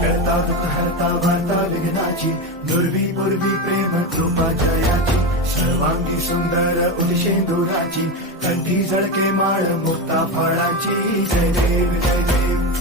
करता दुःख हरता वार्ता विघ्नाची, दुर्वी पूर्वी प्रेम कृपा जयाची, सर्वांगी सुंदर उदिशेंदुराची, कंठी झळके माळ मुक्ता फळाची. जय देव जय देव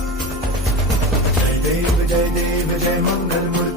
जय देव जय देव जय मंगल मूर्ती.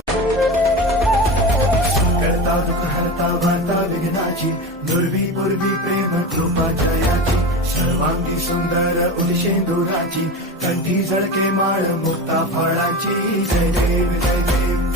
करता दुःख हरता वार्ता विघ्नाची, दुर्वी पूर्वी प्रेम कृपा जयाची, सर्वांगी सुंदर उदिशेंदुराची, कंठी झळके माळ मुक्ता फळाची. जय देव जय देव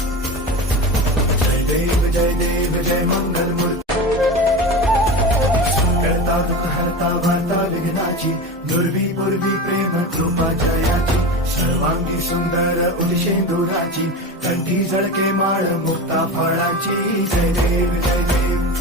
जय देव जय देव जय मंगल मूर्ती. करता दुःख हरता वार्ता विघ्नाची, दुर्वी पूर्वी प्रेम कृपा जयाची, सर्वांगी सुंदर उदिशेंदुराची, कंठी झळके माळ मुक्ता फळाची. जय देव जय देव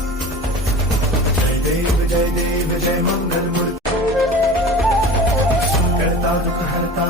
जय देव जय देव जय मंगल मूर्ती. करता दुःख हरता